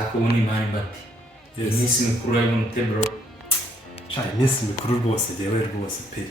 akubona imari mbati iminsi mikuru y'ibintu tebro sha iminsi mikuru rwose jewe rwose pe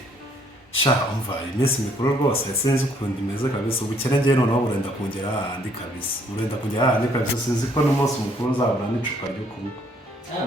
sha umva iminsi mikuru rwose sinzi ukuntu imeze kabisa ubukene ngiye noneho burenda kongera ahandi kabisa burenda kongera ahandi kabisa sinzi ko n'umunsi mukuru nzabona n'icupa ryo kubuka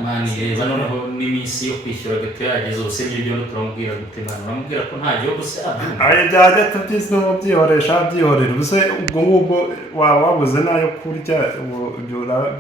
mani reba noneho n'iminsi yo kwishyura gato yageze ubuse n'ibyo turamubwira gute mani uramubwira ko nta gihugu se ayo byajya tubyise byihorera ubuse ubwo ngubwo waba wabuze n'ayo kurya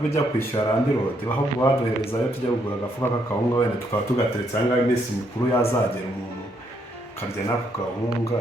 ujya kwishyura andi rode ahubwo waduherezayo tujya kugura agafuka k'akawunga wenda tukaba tugateretse aha ngaha iminsi mikuru yazagera umuntu akarya n'ako kawunga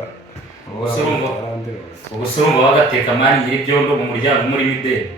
ubuse urumva bagateka mani nyir'ibyondo mu muryango muri mideli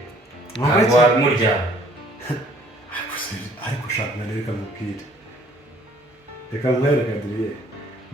ntabwo wabimuryango ariko ushaka na reka mupira reka nkwereka diriye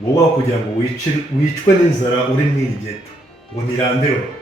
wowe kugira ngo wicwe n'inzara uri mu igeto ngo ni randirode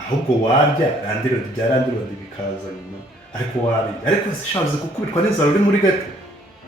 ahubwo warya randirode bya randirode bikaza nyuma ariko wariye ariko zishabuze gukubitwa n'inzara uri muri geto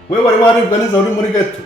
wewe wari waribwa n'inzara uri muri geto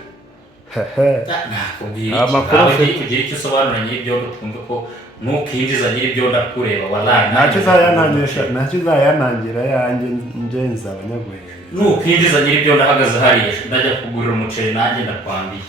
amakuru ugira icyo usobanura nyir'ibyondo twumve ko nukinjiza nyir'ibyondo akureba wallahi ntacyo uzayanangira yanjye ngenza abanyaguhera nukinjiza nyir'ibyondo ahagaze hariya ndajya kugurira umuceri nanjye ndakwambiye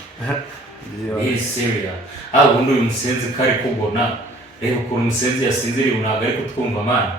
ni serious ubundi uyu musenzi kari kubona reba ukuntu umusenzi yasinziriye ntabwo ari kutwumva mani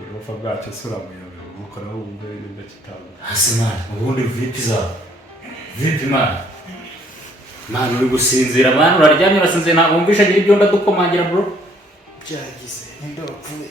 urufa bwacyo se uramuyobewe umukoraho wumve nimba kitanga hasi mani ubundi vipi mani mani uri gusinzira mani uraryamye urasinzira ntabwo wumvisha nyir'ibyondo adukomangira bro byagize ninde wapfuye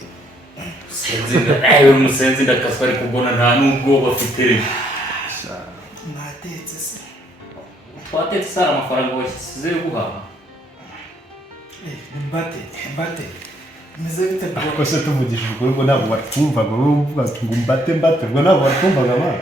umusenzi ndakaswa ari kubona nta n'ubwoba afite rero natetse se twatetse sara amafaranga washyize yo guhaha mbate meze bite bwo se tumugishije ubwo ntabwo watwumvaga uvuga ngo mbate ubwo ntabwo watwumvaga mara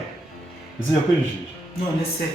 uziye kwijije none se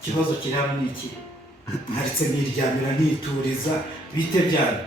ikibazo kiraba ni iki haritse niryamira nituriza bite byane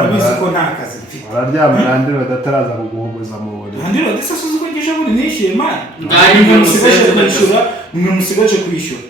abizi ko nta kazi mfite araryama randiro dataraza kuguhogoza mu buriri randiro disa suzuko ngisha buri nishyuye man ngari mu musenzi kwishyura mwe musigaje kwishyura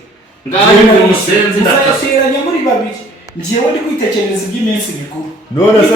ngari mu musenzi ndakasiranya muri babiri ngiye ndi kwitekereza iby'iminsi mikuru none se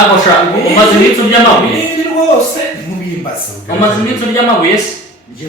agosha umaze iminsi by'amabuye ni rwose mubimbaza umaze iminsi by'amabuye se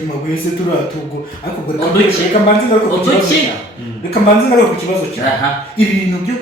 mabuye se turatugo ariko reka mbanze ngaruka ku kibazo cyawe ibintu byo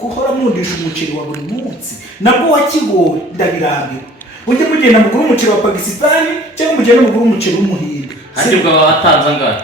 kuhora mundisha umuceri wa buri munsi nabwo wakigowe ndabirambiwe ujye mugenda mugura umuceri wa Pakistani cyangwa mugenda mugura umuceri w'umuhinde ariko watanze angana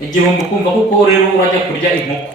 igihumbi kumva kuko rero urajya kurya inkoko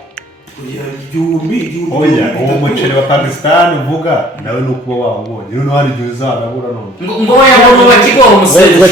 igihumbi oya uwo muceri wa Pakistani uvuga nawe nuko wawubonye rero hari igihe uzarabura none ngo yabona wakigora umusenzi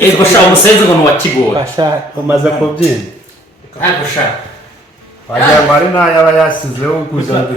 ego sha umusenzi ngo wakigora asha umaze kubyina ako sha wagira ngo ari n'ayaba yasizeho kuza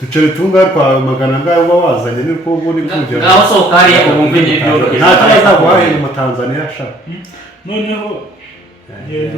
duceri tunga kwa magana ngayo uba wazanye niko ubundi kujya ngaho sohoka hariya ubumve n'ibyondo nta kibazo guhahira mu Tanzania sha noneho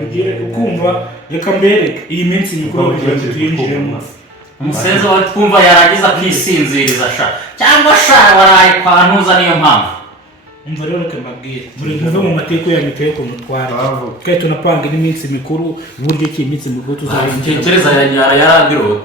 ugire ukumva reka mbereke iyi minsi mikuru tuyinjiremo umusenzi wawe twumva yarangiza kwisinziriza sha cyangwa sha waraye kwa ntuza niyo mpamvu umva rero reka mbabwire muve mu mateko yanyu tuye ku mutware kandi tunapanga n'iminsi mikuru uburyo ki iminsi mikuru tuzarinjira tekereza yarandiro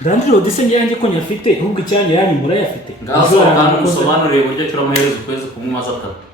ndandiro dise nyange ko nyafite ahubwo icyanya yanyu murayafite ngaho kandi umusobanurire uburyo turamuhereza ukwezi kumwe maze atatu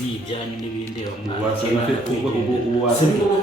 ni ibyanyu n'ibindi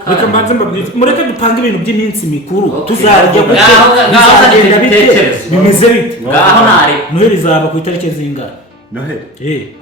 reka mbanze mbabwire mureke dupange ibintu by'iminsi mikuru tuzarya bizagenda bite bimeze bite ngaho ntari noheli izaba ku itariki zingana noheli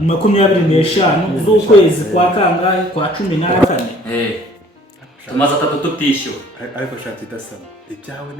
25 z'ukwezi kwa kangahe kwa 14 tumaze atatu tutishyura ariko shati idasama ibyawe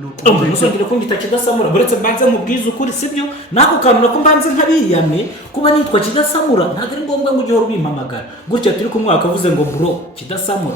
nuko musongere ko ngita Cyidasamura buretse mbanze mubwiza ukuri sibyo nako kantu nako mbanze nkabiyame kuba nitwa Cyidasamura ntabwo ari ngombwa ngo ujye bimpamagara gutya turi kumwe akavuze ngo bro Cyidasamura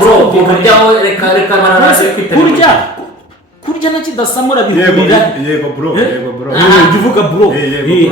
bro kuryaho reka baranaze kwitabira kurya na Cyidasamura bihurira yego bro uvuga bro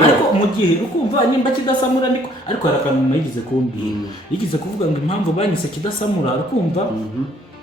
ariko mu gihe ukumva nimba Cyidasamura ariko harakanuma yigize kumbi yigize kuvuga ngo impamvu banyise Cyidasamura ukumva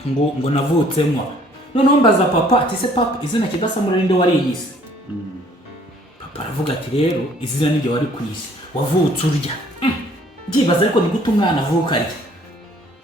ngo navutsemo noneho mbaza papa ati se papa izina Cyidasamura ninde wariyise papa aravuga ati rero izina ninde wari kwisi wavutse urya byibaza ariko ni gute umwana avuka arya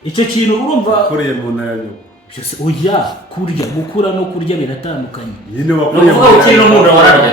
icyo kintu urumva kuriye mu nayo byose oya kurya gukura no kurya biratandukanye. Nyine wakuriye Nukuvuga ukiri n'umuntu wararya.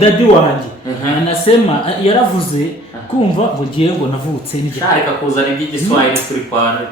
Dadi wanjye anasema yaravuze kumva ngo ngiye ngo navutse n'ijya. Shareka kuzana iby'igiswahili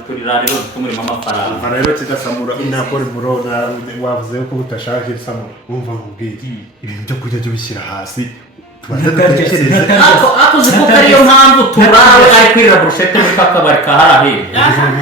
turi radiyo tumurimo amafaranga. Aha rero Cyidasamura nakora bro wavuze ko utashaka Cyidasamura wumva nkubwiye ibintu byo kurya byo bishyira hasi tubanza dutekereze akuzi ko ariyo mpamvu turawe ari kwirira brushette muri kakabari kaharahiye.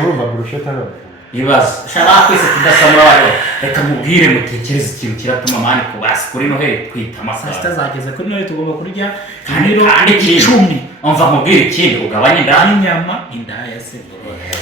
urumva brushette hano Ibaze shaka kwese Cyidasamura wayo reka mubwire mutekereze ikintu kiratuma mani kubasi kuri Noheli twita amasaha Zageze kuri Noheli tugomba kurya kandi 10 umva mubwire ikindi ugabanye indaya inyama indaya se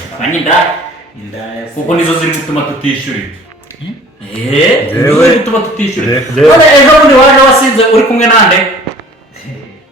ugabanye indaya kuko nizo ziri gutuma tutishyura nizo gutuma tutishyura none ejo bundi waje wasinze uri kumwe nande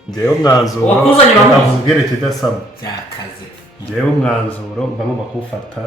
ngewe umwanzuro wakuzanye bamubwire Cyidasamura byakaze ngewe umwanzuro ngomba kuwufata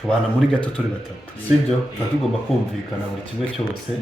tubana muri gato turi batatu sibyo tuba tugomba kumvikana buri kimwe cyose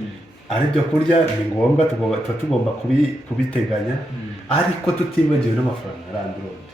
ari byo kurya ni ngombwa tuba tugomba kubiteganya ariko tutibagiwe n'amafaranga ya landirodi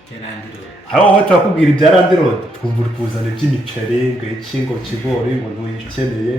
aho wowe turakubwira ibya landirodi twumva uri kuzana iby'imiceri ngo iki ngo kigori ngo ntuyikeneye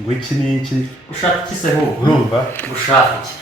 ngo iki n'iki ushaka iki se ho urumva ushaka iki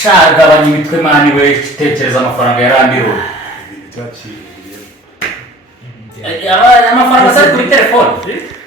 shagabanya imitwe mani we tekereza amafaranga ya landirodi amafaranga ari kuri telefone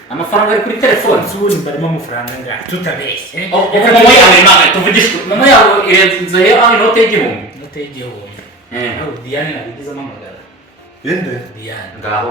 amafaranga ari kuri telefone zuri barimo amafaranga ngaho tutabeshye mama yawe mama tuvugishwe mama yawe irenze aho inote y'igihumbi aho Diane nabigizemo amagara yende Diane ngaho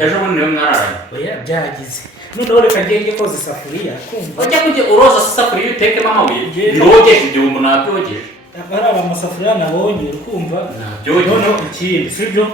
ejo bundi niwe mwararanye oya byagize noneho reka ngenge koza isafuriya kumva ujya kujya uroza isafuriya utekemo amabuye ndogeshe igihumbi nabyogeje hari amasafuriya nabonye ukumva noneho ikindi sibyo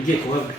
ngiye kubabwira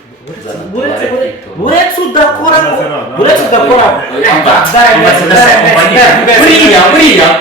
buretse udakora buriya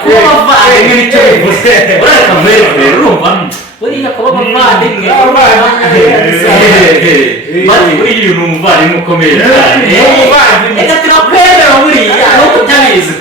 kuba abavandimwe nicyo bivuze urareka mbere urumva buriya kuba abavandimwe bati buriya uyu ni umuvandimwe ukomeye cyane reka turakwemera buriya nuko utabizi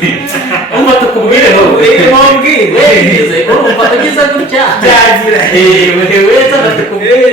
umva tukubwire wese urumva tugize gutya byagira wese batukubwire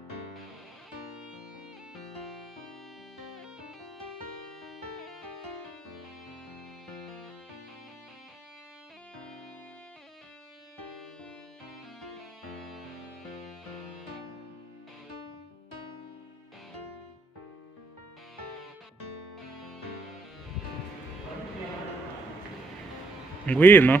ngwino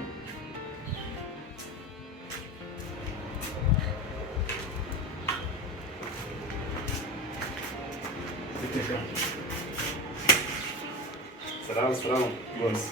salamu boss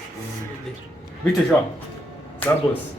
bite Jean sa boss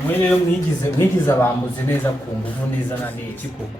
umwe mwigize abambuzi neza ku nguvu neza na n'iki koko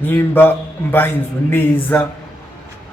nimba mbaha inzu neza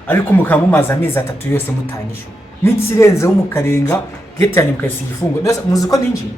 ariko mukamumaza amezi 3 yose mutanyisho n'ikirenzeho mukarenga gate yanyu mukayisiga igifungo muzi ko ninjiye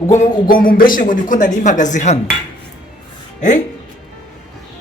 ubwo mumbeshe ngo niko nari impagaze hano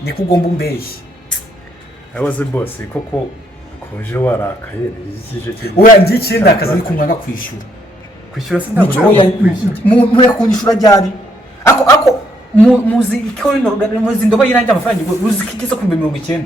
niko ugomba umbeshye abaze boss koko koje warakaye n'ikije cyo oya ngikindi akazi ni kumwanga kwishyura sinabwo muri kunyishura ryari ako muzi iko muzi ndoba yirangira amafaranga uzi kigize ku 90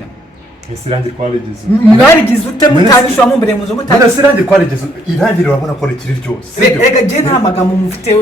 Isirangi kwarigize. Mwarigize ute mutanyishwa mu mbere mu zo mutanyishwa. Isirangi kwarigize irangire urabona ko rikiri ryose. Ega je nta magambo mufite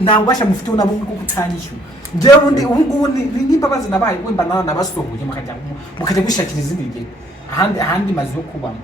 nta ubasha mufite nabo kutanyishwa. Je ubu n'imbabazi nabaye wemba nabasohoye mukajya gushakira izindi ngene. Ahandi mazi yo kubamo.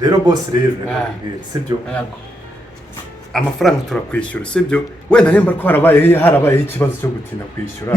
Rero boss rero sibyo. Amafaranga turakwishyura sibyo wenda nimba ko harabaye ikibazo cyo gutinda kwishyura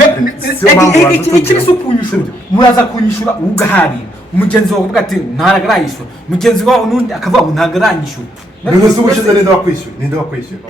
iki sukunyishura muraza kunyishura ugaharira umugenzi wawe uvuga ati ntaragarayiso mugenzi wawe nundi akavuga ntagaranyishura none se ubushize ninde wakwishyura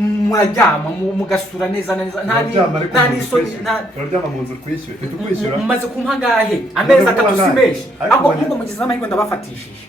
murajyama mugasura neza nta n'isoni turaryama mu nzu kwishyura mumaze kumpa ngahe amezi 3 simeshi ahubwo mugize amahirwe ndabafatishije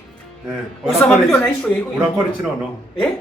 Uza amamiliyoni ayishoye urakora iki noneho?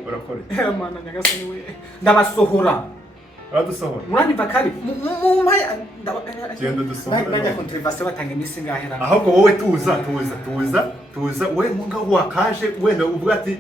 Urakora iki? Mana nyagasani we ndabasohora uradusohora muranyumva kari genda dusohora bajya kontribasiyo batanga iminsi ngahera ahubwo wowe tuza we ngaho wakaje wenda uvuga ati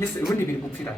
nyese ubundi biri gupfira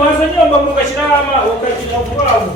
wazanye mba mugashyiraho amazi ukagira vuba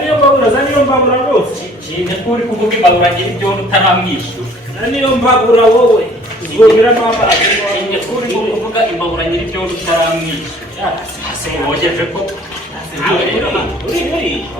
niyo mbabura zaniyo mbabura rwose kintu ko uri kuvuga imbabura ngira ibyo utaramwishyura niyo mbabura wowe uvomeramo amazi kintu ko uri kuvuga imbabura ngira ibyo utaramwishyura hasi wogeje ko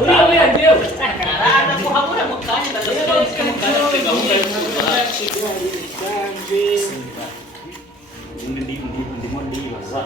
uri yagiyewe araza kuhabura mu kanya ndagafite mu kanya afite gahunda yo kuba ndimo ndibaza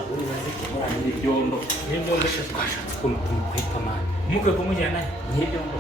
n'ibyondo twashatse ukuntu tumukwita amani mukwe kumujyana n'ibyondo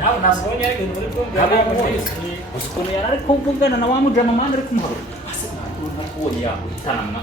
nawe nasonye ariko muri kumva gusa ukuntu yari ari kuvugana na wa mujama amani ari kumuhabura ase nakubonye yaguhitanamwa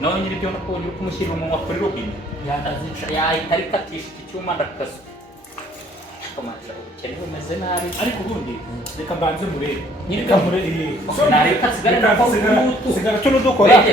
nawe nyir'ibyondo ko uri kumushyira umunwa kuri robine yahita arikatisha iki cyuma ndakaza komaje ubukene bumeze nabi ariko ubundi reka mbanze murebe reka nareka sigara tuno dukora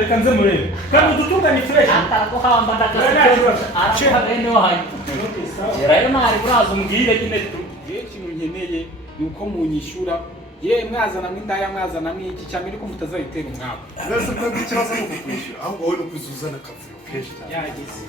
reka nze murebe kandi udutunganye fresh ataguhamba ndakaza bene wahaye rero ntari buraza umbwire nyine ikintu nkeneye ni uko munyishyura mwazana mw'indaya mwazana mw'iki cyane ariko mutazayitera umwabo nese ko ikibazo ni ukwishyura ahubwo wowe no kuzuzana akavuyo kenshi cyane yagize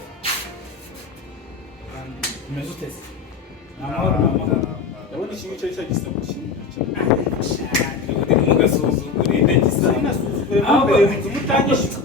umeze uteze ndabona ikintu icyo cyo gisaba kimwe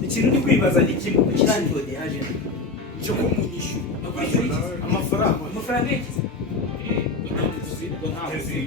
ikintu ndi kwibaza ni kimwe kirangiye yaje cyo kumunyishyura amafaranga yakize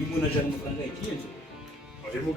umuntu ajana amafaranga yakize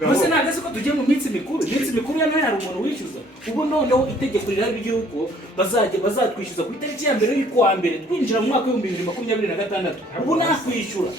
Mose nagaze ko tugiye mu minsi mikuru ya none hari umuntu wishyuza ubu noneho itegeko rirabi ryuko bazatwishyuza ku itariki ya mbere y'ukwa mbere twinjira mu mwaka wa 2026 ubu nakwishyura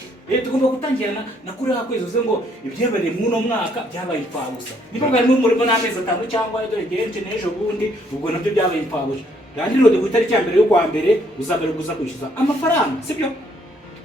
tugomba gutangirana na kuri hakwezi uze ngo ibyebereye mu no mwaka byabaye impfabusa niba ngari mu murimo n'amezi 5 cyangwa dore genje nejo bundi ubwo nabyo byabaye impfabusa kandi rode ku itariki ya mbere y'ukwa mbere uzabere kuza kwishyuza amafaranga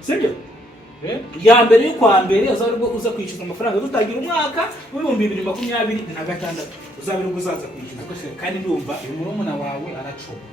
sibyo ya mbere y'ukwa mbere uza kwishyuza amafaranga dutangira umwaka wa 2026 uzabere kuzaza kwishyuza kandi ndumva murumuna wawe aracoma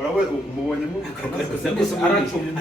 urawe umubonye mu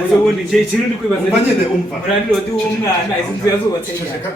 azo wundi kintu ndi kwibaza umva nyine umva murani rodi w'umwana izi nzu yazubatse ceceka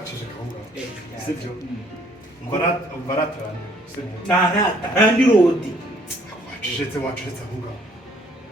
sibyo mbaratarane narata randi rodi wacecetse aho ngaho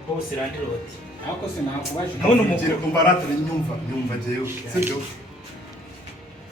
bose randi rodi ako se nakubaje none umugire mbaratarane nyumva jewe sibyo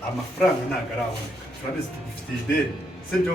amafaranga ntago araboneka turabizi tugufitiye ideni sibyo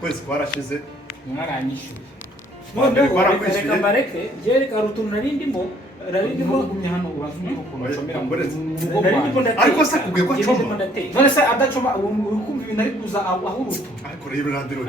kwezi kwarashize mwaranyishyuye reka mbareke reka rutuntu narindimo hano urazumye ukuntu ucomera ariko se kubwiye ko acoma none se adacoma ukumva ibintu ari kuza aho urutu ariko rero randiro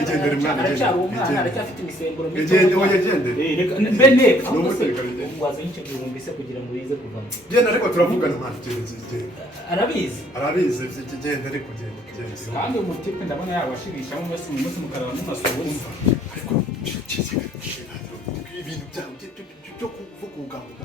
igendere mwana aracyari umwana aracyafite imisemburo igendere bene waza y'ikintu mbese kugira ngo yize kuvamo genda ariko turavugana mwana arabizi genda ariko genda kandi umutipe ndabona yabashirisha mu munsi mukaraba mumasobuza ariko ibintu byo kuvuga ubugambo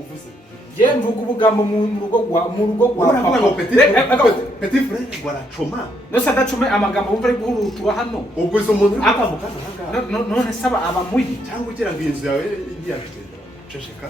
uvuze mvuga ubugambo mu rugo rwa papa petit frère ngo aracoma nose adacome amagambo wumva ari guhurutura hano ubwo izo muntu akambuka hanga none saba abamuyi cyangwa ugira ngo inzu yawe yabigendera ceceka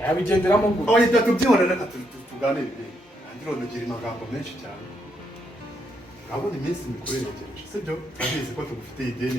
yabigenderamo ngo oya tubyihorera reka tuganire andiro nugira amagambo menshi cyane abona iminsi mikuru yegereje sibyo abizi ko tugufitiye ideni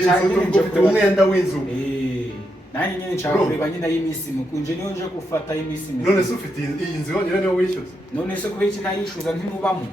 ryawe umwenda w'inzu nanjye nyine nshaka kureba nyine y'iminsi mukunje niyo nje gufata y'iminsi mikuru none se ufite iyi nzu yonyine niyo wishyuza none se kubera iki nayishyuza ntimubamo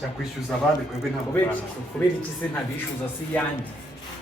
jya kwishyuza abandi kwebwe nta mafaranga kubera iki se ntabishyuza si yanjye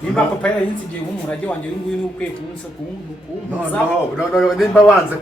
nimba papa yarinsigiye nk'umurage wanjye uri nguyu n'ukwiye no nimba wanze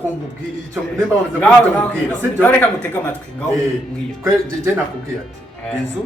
ko nkubwira icyo nimba wanze ko nkubwira sibyo reka mutega amatwi ngaho mbwira njye nakubwiye ati inzu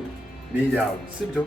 ni iyawe sibyo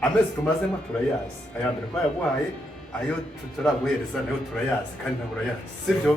amezi tumazemo turayazi aya mbere ko yaguhaye ayo turaguhereza nayo turayazi kandi nawe urayazi sibyo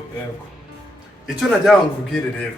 icyo najya nkubwire rero,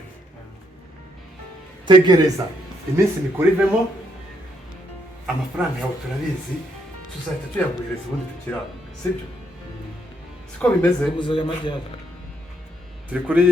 tegereza iminsi mikuru ivemo, amafaranga yawe turabizi, tuzahita tuyaguhereza ubundi tukirana, sibyo? Siko bimeze? muzoya majyaka Turi kuri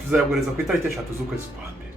tuzayaguhereza ku itariki 3 z'ukwezi kwa mbere,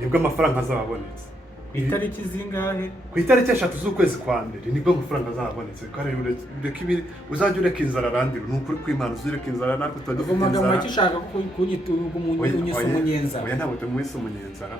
nibwo amafaranga azabonetse. itariki zingahe? Ku itariki 3 z'ukwezi kwa mbere nibwo amafaranga azabonetse. Kandi ureka ibiri, uzajya ureka inzara arandira, ni ukuri kw'Imana uzureka inzara, natwe tudafite inzara. Uvuga ngo ukishaka kunyituga umuntu unyise umunyenza. Oya, ntabwo tumwise umunyenzara,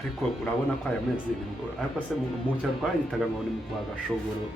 ariko urabona ko aya mezi ariko se mu cyaro twayitaga ngo ni mu kwa Gashoboro,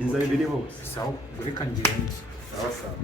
inzara ibiri hose. Sawa, reka ngende. Sawa sawa.